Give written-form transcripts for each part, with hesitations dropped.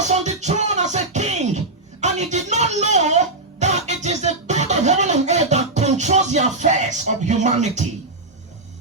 was on the throne as a king, and he did not know that it is the God of heaven and earth that controls the affairs of humanity.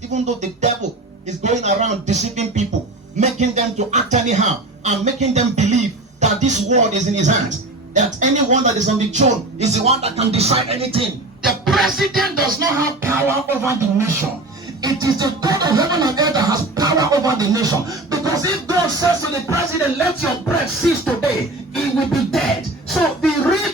Even though the devil is going around deceiving people, making them to act anyhow, and making them believe that this world is in his hands, that anyone that is on the throne is the one that can decide anything. The president does not have power over the nation. It is the God of heaven and earth that has power over the nation. Because if God says to the president, let your breath cease today, he will be dead. So the real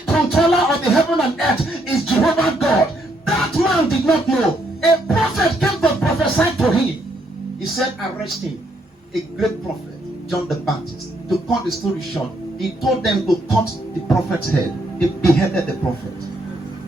controller of the heaven and earth is Jehovah God. That man did not know. A prophet came to prophesy to him. He said, arrest him. A great prophet, John the Baptist. To cut the story short, he told them to cut the prophet's head. They beheaded the prophet.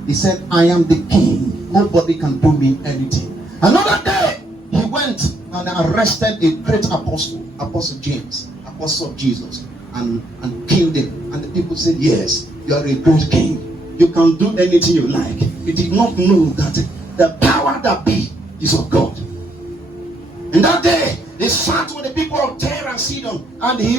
He said, I am the king. Nobody can do me anything. Another day, he went and arrested a great apostle, Apostle James, apostle of Jesus, and killed him. And the people said, yes, you are a great king. You can do anything you like. He did not know that the power that be is of God. And that day, he sat with the people of Tyre and Sidon, and he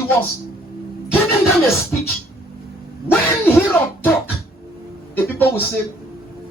was giving them a speech. When Herod talked, the people will say,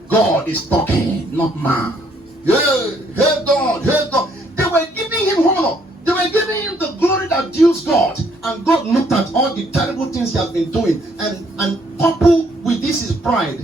God is talking, not man. Hey God, hey God. They were giving him honor. They were giving him the glory that dues God. And God looked at all the terrible things he has been doing, and coupled with this is pride.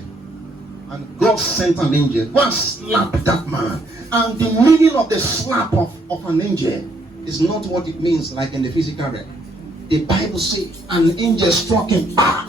And God sent an angel. Go and slap that man. And the meaning of the slap of an angel is not what it means like in the physical realm. The Bible says an angel struck him. Ah!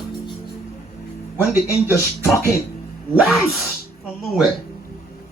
When the angel struck him once from nowhere,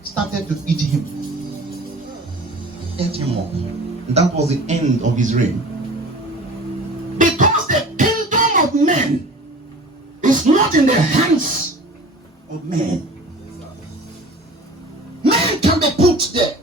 started to eat him. Ate him up. And that was the end of his reign. Because the kingdom of men is not in the hands of men. Men can be put there.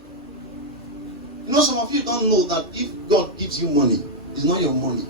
You know, some of you don't know that if God gives you money, it's not your money.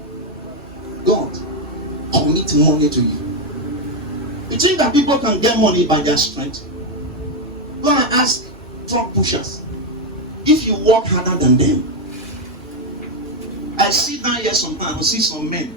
God commits money to you. You think that people can get money by their strength? Go and ask truck pushers if you work harder than them. I sit down here sometimes, I see some men.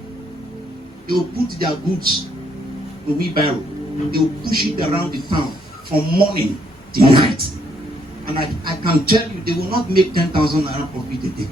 They will put their goods in wheelbarrow. They will push it around the town from morning till night. And I can tell you, they will not make 10,000 naira profit a day.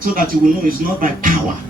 So that you will know it's not by power,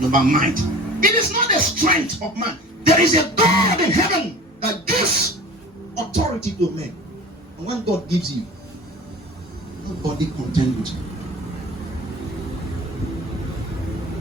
not by might. It is not the strength of man. There is a God in heaven that gives authority to men. And when God gives you, nobody contend with you.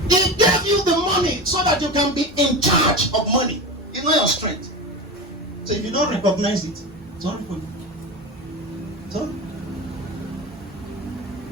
He gave you the money so that you can be in charge of money. It's not your strength. So if you don't recognize it, sorry for you. Sorry.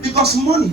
Because money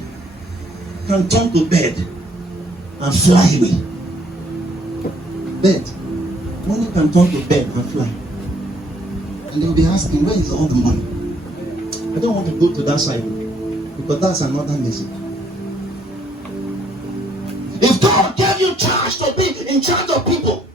can turn to bed and fly away. Bed. Money can turn to bed and fly. And they'll be asking, where is all the money? I don't want to go to that side because that's another message. If God gave you charge to be in charge of people,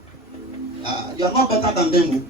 you're not better than them.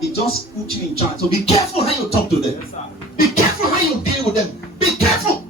He just put you in charge. So be careful how you talk to them. Yes, be careful how you deal with them. Be careful.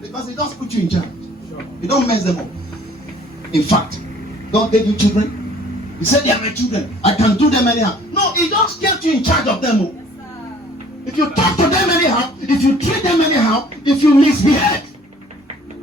Because he just put you in charge. Sure. You don't mess them up. In fact, God gave you children. He said, they are my children. I can do them anyhow. No, he just kept you in charge of them. Yes, if you talk to them anyhow, if you treat them anyhow, if you misbehave,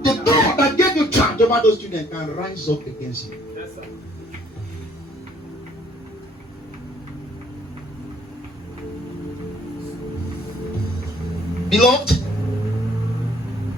the God that gave you charge over those children can rise up against you. Yes, sir. Beloved,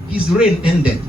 his reign ended.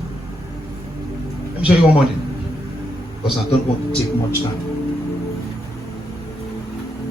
Let me show you one more thing, because I don't want to take much time.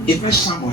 In 1 Samuel,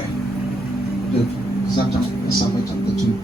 Samuel chapter 2.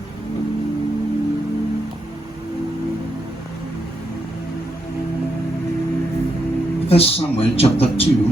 First Samuel chapter 2.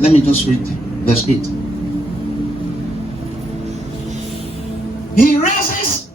Let me just read verse 8. He raises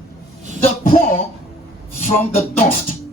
the poor from the dust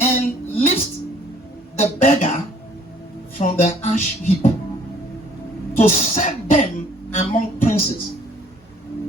and lifts the beggar from the ash heap to set them among princes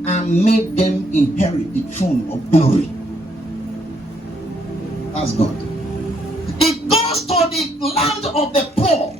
and make them inherit the throne of glory. That's God. It goes to the land of the poor,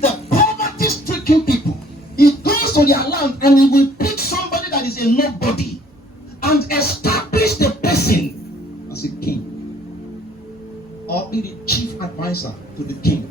the poverty-stricken people. He goes to their land and he will pick somebody that is a nobody and establish the person as a king, or be the chief advisor to the king,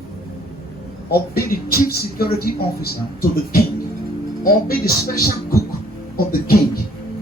or be the chief security officer to the king, or be the special cook of the king,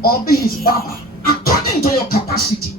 or be his barber, according to your capacity.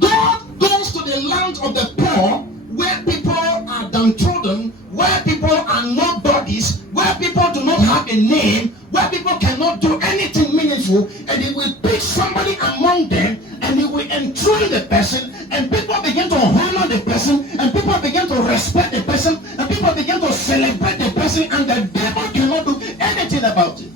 God goes to the land of the poor, where people are downtrodden, where people are nobodies, where people do not have a name, where people cannot do anything meaningful, and he will pick somebody among them and he will enthrone the person, and people begin to honor the person, and people begin to respect the person, and people begin to celebrate the person, and the devil cannot do anything about it,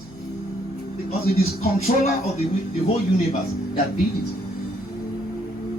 because it is controller of the whole universe that did it.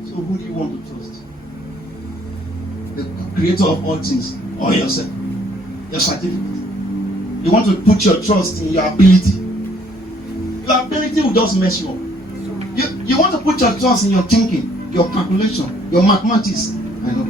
So who do you want to trust? The creator of all things, or yourself, your certificate? You want to put your trust in your ability. Your ability will just mess you up. You want to put your trust in your thinking, your calculation, your mathematics. I know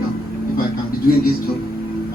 if I can be doing this job,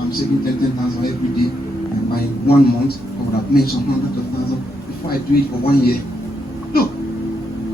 I'm saving 10,000 every day, and by 1 month I would have made some hundreds of thousands before I do it for 1 year. Look,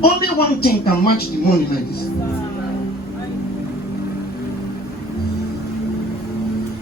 only one thing can match the money like this.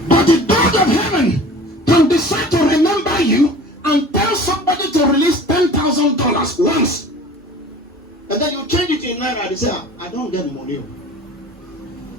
But the God of heaven can decide to remember you and tell somebody to release $10,000 once. And then you change it in naira and you say, I don't get money.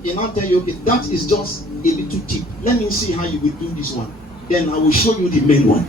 He now tell you, okay, that is just a little tip. Let me see how you will do this one. Then I will show you the main one.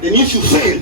Then if you fail,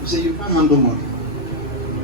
you say you can't handle money.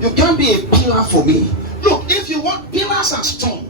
You can't be a pillar for me. Look, if you want, pillars are strong.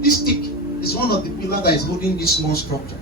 This stick is one of the pillars that is holding this small structure.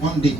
One day,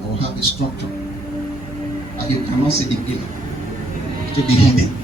I will have a structure, and you cannot see the pillar. To be hidden.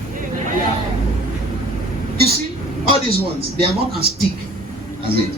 You see, all these ones, they are not as thick as it,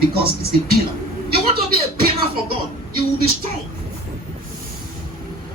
because it's a pillar. You want to be a pillar for God, you will be strong.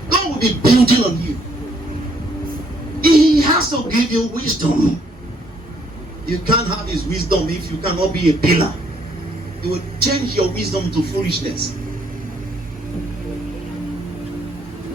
God will be building on you. He has to give you wisdom. You can't have his wisdom if you cannot be a pillar. He will change your wisdom to foolishness.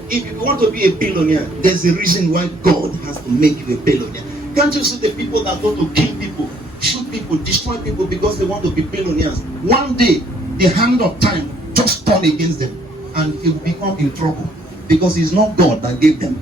If you want to be a billionaire, there's a reason why God has to make you a billionaire. Can't you see the people that go to kill people, shoot people, destroy people because they want to be billionaires? One day, the hand of time just turn against them, and he will become in trouble because it's not God that gave them.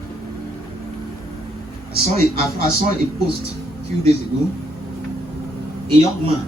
I saw a post a few days ago. A young man,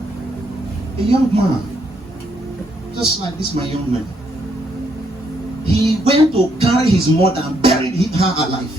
just like this, my young man. He went to carry his mother and buried her alive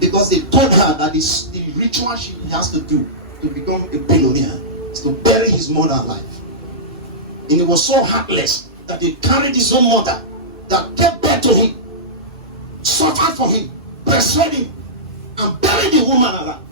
because they told her that the ritual she has to do to become a billionaire is to bury his mother alive. And he was so heartless that he carried his own mother that gave birth to him, suffered for him, breastfed him, and buried the woman alive.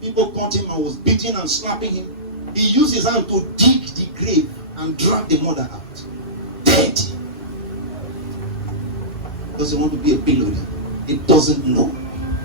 People caught him and was beating and slapping him. He used his hand to dig the grave and drag the mother out. Dead. Doesn't want to be a billionaire. It doesn't know.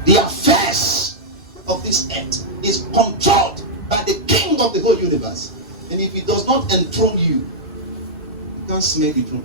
The affairs of this earth is controlled by the king of the whole universe. And if he does not enthrone you, you can't smell the throne.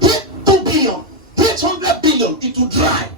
Take 2 billion, 800 billion, it will dry.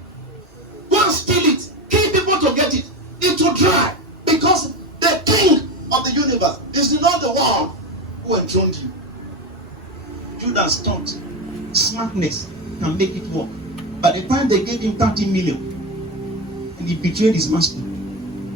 Go and steal it, kill people to get it. It will dry. Because the king of the universe is not the one who enthroned you. Judas thought smartness can make it work. By the time they gave him 30 million and he betrayed his master,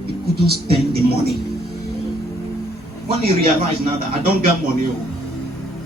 he couldn't spend the money. When he realized now that I don't get money,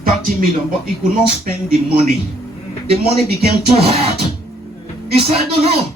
30 million, but he could not spend the money. The money became too hard. He said, no,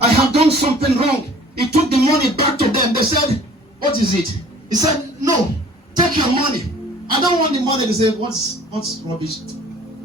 I have done something wrong. He took the money back to them. They said, what is it? He said, no, take your money. I don't want the money. They said, what's rubbish?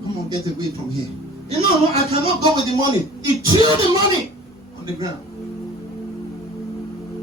Come on, get away from here. No, I cannot go with the money. He threw the money on the ground.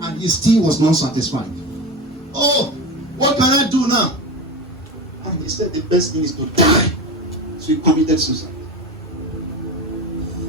And he still was not satisfied. Oh, what can I do now? And he said the best thing is to die. So he committed suicide.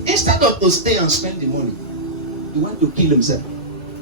Instead of to stay and spend the money, he went to kill himself.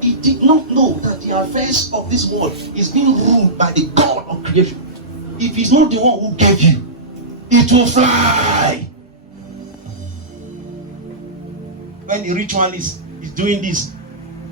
he did not know that the affairs of this world is being ruled by the God of creation. If he's not the one who gave you, it will fly. When the ritualist is doing this,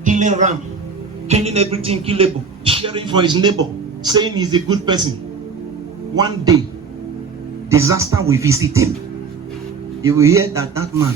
killing ram, killing everything killable, sharing for his neighbor, saying he's a good person, one day disaster will visit him. You will hear that that man,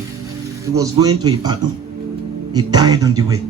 he was going to Ibadan, he died on the way.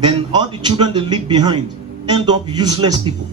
Then all the children they leave behind end up useless people.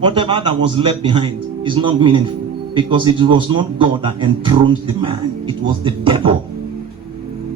Whatever that was left behind is not meaningful, because it was not God that enthroned the man, it was the devil.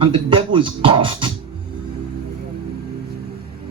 And the devil is cursed.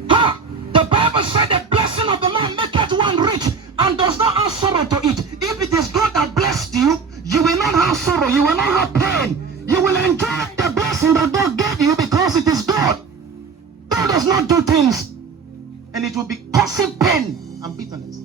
Ha! The Bible said the blessing of the man maketh one rich and does not have sorrow to it. If it is God that blessed you, you will not have sorrow, you will not have pain. You will enjoy the blessing that God gave you because it is God. God does not do things and it will be causing pain and bitterness.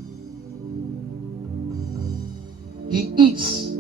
He is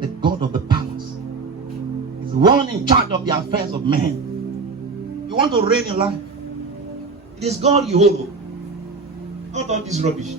the God of the palace. He's the one in charge of the affairs of men. You want to reign in life? It is God you hold. Not all this rubbish.